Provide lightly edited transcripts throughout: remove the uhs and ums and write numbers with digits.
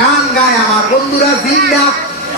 গান গায় আমার বন্ধুরা জিন্দা,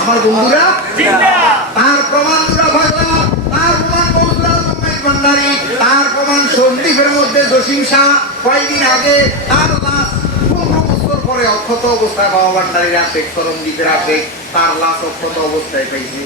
আমার বন্ধুরা জিন্দা। তার প্রমাণ দুরা ভাগলা, তার প্রমাণ বন্ধুরা জুম্মাইল ভান্ডারী, তার প্রমাণ সন্দীপের মধ্যে জসিম শাহ কয়েকদিন আগে তার লাশ 15 বছর পরে অক্ষত অবস্থায় বাবা ভান্ডারীরা শেখ করমদ্বীপের আসে তার লাশ অক্ষত অবস্থায় পাইছে।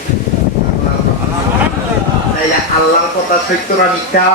আল্লাহর কথা সত্য না মিথ্যা?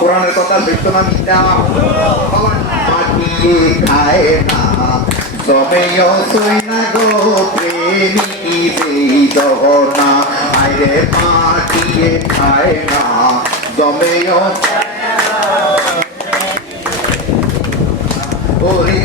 কোরআনের কথা সত্য না মিথ্যা? মাটিয়ে খায় না জমেও সই না গো প্রেমী বেদনা, আরে মাটিয়ে খায় না জমেও। ওরে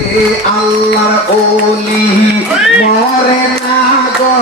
আল্লাহর ওলি মরে না গো,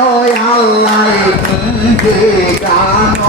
আল্লাহ নিজে গান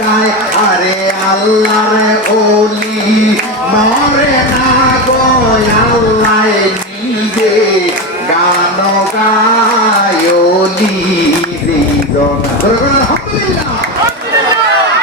গায়। আরে আল্লাহর ওলি মরে না গো, আল্লাহ নিজে গান গায়। ওলি আলহামদুলিল্লাহ।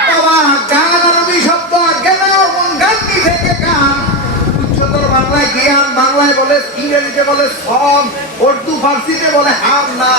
বাবা গান আরবি শব্দ কেন গানটি থেকে গান উচ্চতর বাংলায় জ্ঞান, বাংলায় বলে, ইংরেজিতে বলে সং, উর্দু ফার্সিতে বলে হাম না।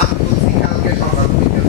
আমি বলছি কালকে সকাল থেকে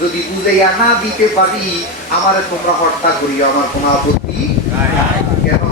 যদি বুঝাইয়া না দিতে পারি আমার তোমরা হত্যা করিও, আমার কোনো আপত্তি কেন।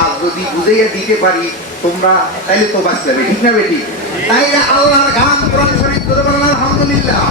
আর যদি বুঝাইয়া দিতে পারি তোমরা তাইলে তো বাঁচতে হবে, ঠিক না বেটি? তাইলে আল্লাহর গান কোরআন শরীফ ধরে বলেন আলহামদুলিল্লাহ।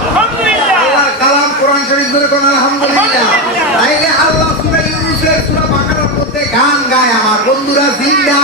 আল্লাহর কালাম কোরআন শরীফ ধরে বলেন আলহামদুলিল্লাহ। তাইলে আল্লাহ সূরা ইউনূসের সূরা বাকারার মধ্যে গান গায় আমার বন্ধুরা জিন্দা,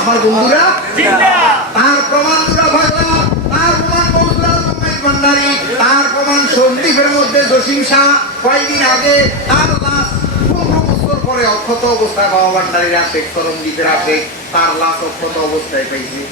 আমার বন্ধুরা জিন্দা। তার প্রমাণ দুরা ভাগলা, তার প্রমাণ বন্ধুরা জুম্মাইল ভান্ডারী, তার প্রমাণ সন্দীপের মধ্যে জসিম শাহ কয়েকদিন আগে তার লাশ 15 বছর পরে অক্ষত অবস্থায় বাবা ভান্ডারীরা শেখ করমদ্বীপের আসে তার লাশ অক্ষত অবস্থায় পাইছে।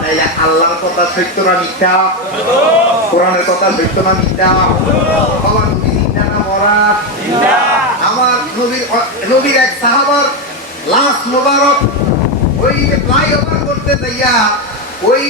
তাইলে আল্লাহর কথা সত্য না মিথ্যা? কোরআনের কথা সত্য না মিথ্যা? আমার নবী জিন্দা না মরা? আমার নবীর এক সাহাবার লাশ মোবারক ওই যে ফ্লাইওভার করতে যাইয়া ওই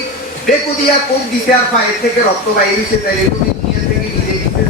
বেকু দিয়া কোপ দিছে আর পায়ের থেকে রক্ত বাইরে এসে তাই নবী দুনিয়া থেকে বিদায় দিচ্ছে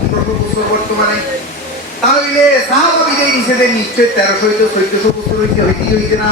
1500 বছর বর্তমানে। তাহলে সাহাবা বিদায় দিছে নিশ্চয় 1300-1400 বছর হইতে না।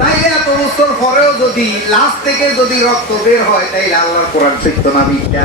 তাইলে এত বছর পরেও যদি লাশ থেকে যদি রক্ত বের হয় তাইলে আল্লাহর কোরআন সত্য না মিথ্যা?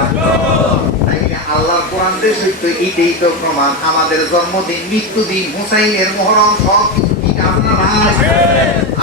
তাইলে আল্লাহর কোরআন যে সত্য এটাই তো প্রমাণ। আমাদের জন্মদিন, মৃত্যুদিন, হুসাইনের মুহররম সব কিছু ঠিক আছে না নাই?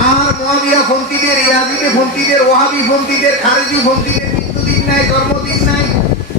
আর মুআবিয়া পন্থীদের, ইয়াজিদি পন্থীদের, ওয়াহাবি পন্থীদের, খারেজি পন্থীদের মৃত্যুদিন নাই, জন্মদিন নাই।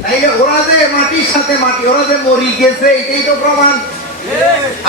তাইলে ওরা যে মাটির সাথে মাটি, ওরা যে মরি গেছে এটাই তো প্রমাণ।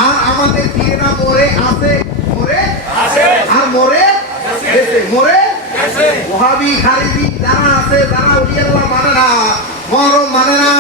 আর আমাদের পীরেরা মরে আছে, মরে আছে, আর মরে গেছে, মরে গেছে। ওয়াহাবি খারেজি যারা আছে, যারা ওলি আল্লাহ মানে না, মুহররম মানে না,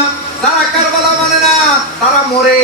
যারা কারবালা মানে না, তারা মরে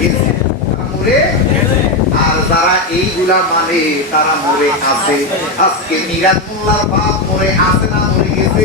গেছে, তারা মরে গেছে। আর যারা এইগুলা মানে তারা মরে আছে। আজকে মিরাজ মোল্লার বাপ মরে আছে না মরে গেছে?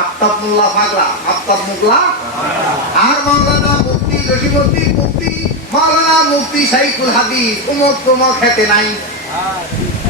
আফতাব মোল্লা পাগলা, আফতাব মোল্লা। আর মাওলানা মুফতি জসিমউদ্দিন মুফতি, মাওলানা মুফতি শাইখুল হাদিস উমক তুমক হেতে নাই,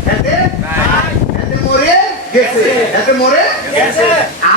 হেতে নাই, হেতে মরে গেছে, হেতে মরে গেছে।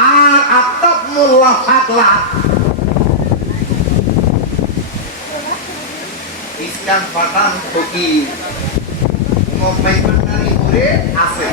আর আফতাব মোল্লা পাগলা ইসলাম পাঠান ফকির উমক মাইপান্ডারি মরে আছে,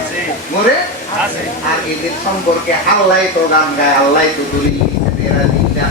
মরে আছে। আর এদের সম্পর্কে আল্লাহ তো গান গায়, আল্লাহ তো দলিল দিয়েছে এরা জিন্দা।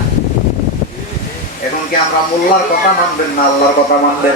এখন কি আমরা মোল্লার কথা মানবেন না আল্লাহর কথা মানবেন?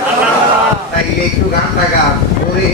তাইলে একটু গানটা গান ওরে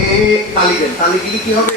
তালি দেন, তালি দিলে কি হবে?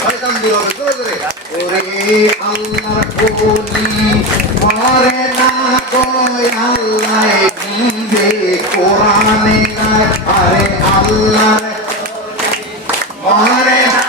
শয়তান দূর হবে, জোরে জোরে। ওরে আল্লাহর ওলি মরে না গো, আল্লাহ নিজে কোরআনে গায়। আরে আল্লাহর মরে না,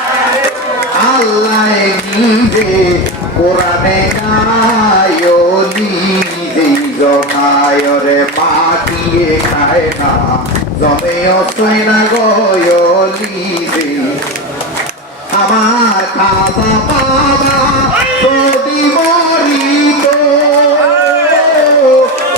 আল্লাহ নিজে কোরআনে গায়। ওলি জমায় রে মাটিয়ে খায় না জমেও সই না গো, ওলি আমার খাজা বাবা যদি মরিত,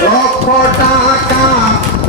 লক্ষ টাকা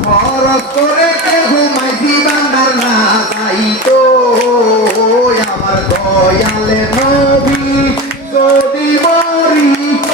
খরচ করে ঘুমাইছি বান্দার না যাইতো। আমার দয়ালে নবী যদি মরিত,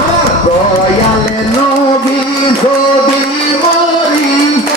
আমার দয়ালে নবী যদি মরিত,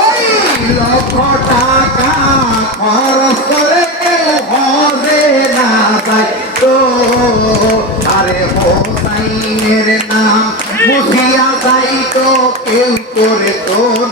ওই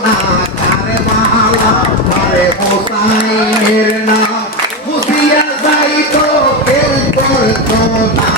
না কারবালা আরে হোসাইনের নাম মুছিয়া যাইতো কেউ করতো না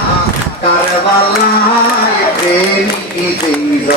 কারবালায় প্রেমিকি দিল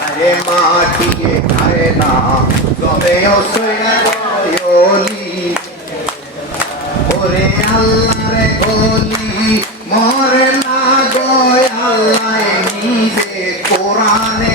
আরে মাটিয়ে খায় না জমেও সইনা গলি ওরে আল্লাহ রে গলি মরে না গয় আল্লাহ নিজে কোরআনে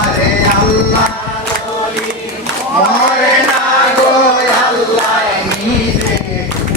আরে আল্লাহ মরে না গয় আল্লাহ নিজে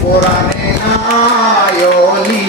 কোরআনে গায়লি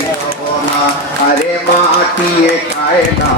দেবনা আরে মাটিয়ে খায় না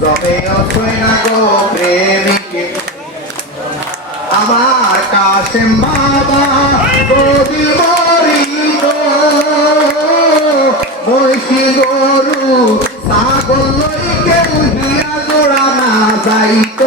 জমেও সয় না গো প্রেমিকে আমার কাশেম বাবা যদি মরিত মহিষী গরু ছাগল লইকে উহিয়া জোড়া না যাইত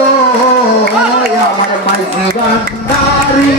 আমার মাইজি ভান্ডারি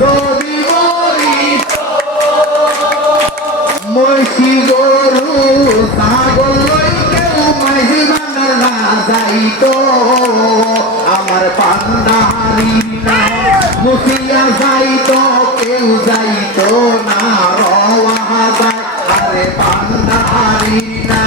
যদি মরিত মহিষী গরু ছাগল লইকে মাইজি ভান্ডার না যাইত আমার পান্ডারি মুছিয়া যাইতো কেউ যাইতো না রওয়া যায় আরে পান্ডারি না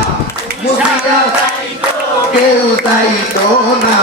মুছিয়া যাইতো কেউ যাইতো না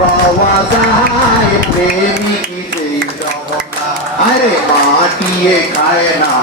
রওয়া যায় প্রেমিকি যেই জগৎটা আরে মাটিয়ে খায় না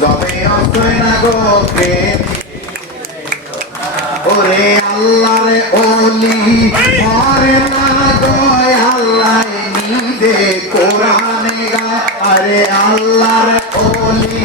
জমে অসয় না গো প্রেমিকি ওরে আল্লাহ রে ওলি মরে না গয় আল্লাহ নিজে কোরআনে গা আরে আল্লাহ রে ওলি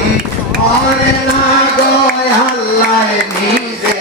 মরে না গয় আল্লাহ নিজে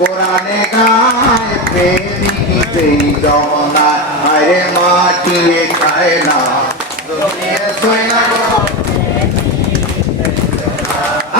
কোরআনে গায় প্রেমিকি যেই জমনা আরে মাটিয়ে খায় না দুনিয়া সয় না গো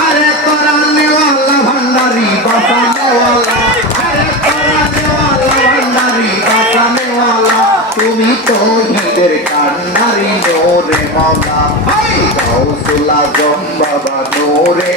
আরে কোরআনে ওয়ালা ভান্ডারি বাসানে ওয়ালা আরে কোরআনে ওয়ালা ভান্ডারি বাসানে ওয়ালা তুমি তো হিদের কান্নারি নোরে মাওলা হাই গাউসুল আজম বাবা নোরে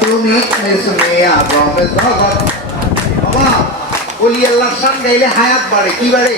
তুমি ইসমে আজম জগৎ বাবা ওলি আল্লাহর শান গাইলে হায়াত বাড়ে কি বাড়ে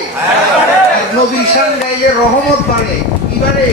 আর নবীর শান গাইলে রহমত বাড়ে কি বাড়ে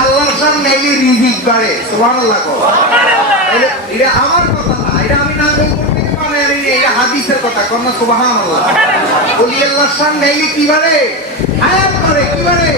আল্লাহর শান গাইলে রিজিক বাড়ে সুবহানাল্লাহ কও এটা আমার কথা না এটা আমি নাঙ্গলপুর থেকে বানাই আনি এটা হাদিসের কথা কোন সুবহানাল্লাহ ওলি আল্লাহর শান গাইলে কি বাড়ে হায়াত বাড়ে কি বাড়ে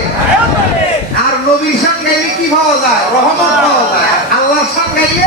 আর নবীর শান গাইলে কি পাওয়া যায় রহমত পাওয়া যায় আল্লাহর শান গাইলে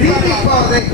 রিজিক পাওয়া যায়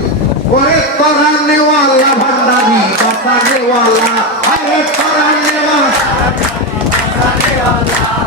ওরে কোরআনে ওয়ালা ভান্ডারি বাসানে ওয়ালা আরে কোরআনে ওয়ালা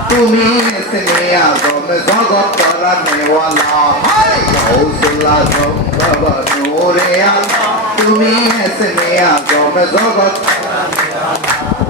তুমি ইসমে আজম জগৎ কোরআনে ওয়ালা হায় গাউসুল আজম বাবা নূরে আল্লাহ তুমি ইসমে আজম জগৎ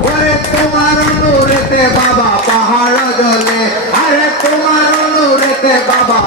ওরে তোমার নূরেতে বাবা পাহাড় গলে আরে তোমার নূরেতে বাবা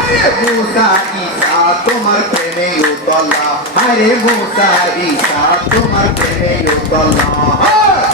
আরে মুসা ঈসা তোমার প্রেমে উতলা আরে মুসা ঈসা তোমার প্রেমে উতলা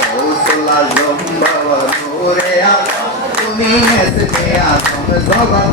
গাউসুল আজম বাবা নূরে আল্লাহ তুমি ইসমে আজম জগৎ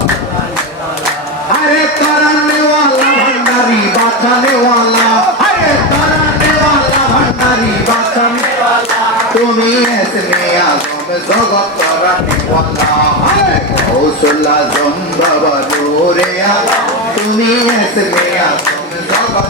আরে কোরআনে ওয়ালা ভান্ডারি বাঁচানে ওয়ালা আরে কোরআনে ওয়ালা ভান্ডারি বাঁচানে ওয়ালা তুমি ইসমে আজম জগৎ কোরআনে ওয়ালা আরে গাউসুল আজম বাবা নূরে আল্লাহ তুমি ইসমে আজম জগৎ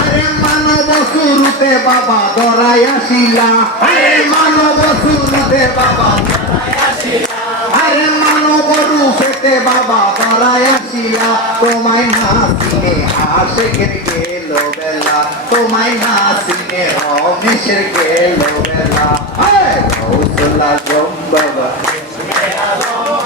আরে মানব শুরুতে বাবা দরাই আসিলা আরে মানব শুরুতে বাবা দরাই আসিলা আরে মানব রূপেতে বাবা দরাই আসিলা তোমায় না চিনে আশেকের গেল বেলা তোমায় না চিনে রমেশের গেল বেলা আরে গাউসুল আজম বাবা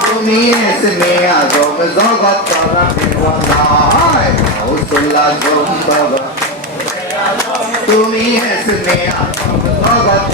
তুমি ইসমে আজম জগৎ কোরআনে ওয়ালা আরে গাউসুল আজম বাবা তুমি ইসমে আজম জগৎ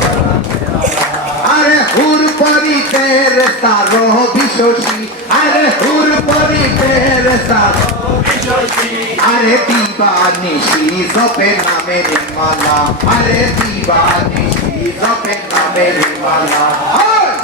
আরে হুর পরিতের সারো বিশোষী আরে হুর পরিতের সারো বিশোষী আরে দিবানিশি জপে নামের মালা আরে দিবানিশি জপে নামের মালা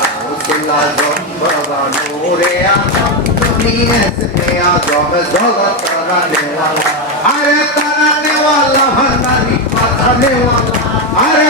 গাউসুল আজম বাবা নূরে আল্লাহ তুমি ইসমে আজম জগৎ কোরআনে ওয়ালা আরে কোরআনে वाला भंडारी बचाने वाला अरे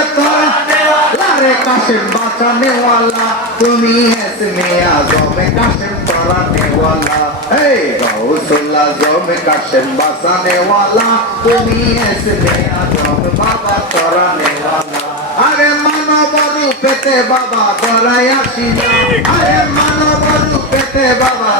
लारे काशिम बचाने वाला तुम्ही इसमें आज़म काशिम कराने वाला हे गौसुल्ला ज़म काशिम बचाने वाला तुम्ही इसमें आज़म बाबा कराने वाला अरे मानव रूपेते बाबा दरायाशिना अरे मानव रूपेते बाबा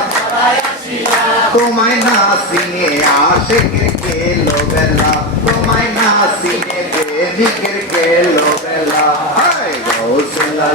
তোমায় না সিনে আশিকের গেলো বেলা তোমায় না সিনে প্রেমিকের গেলো বেলা হায় গৌসলা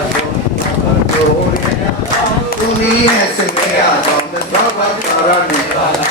তুমি এসমে আদম সব করনে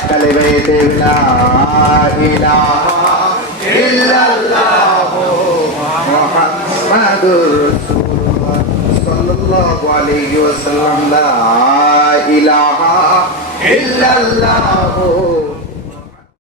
কালিমে লা ইলাহা ইল্লাল্লাহ মুহাম্মাদুর রাসূলুল্লাহ সাল্লাল্লাহু আলাইহি ওয়াসাল্লাম লা ইলাহা ইল্লাল্লাহ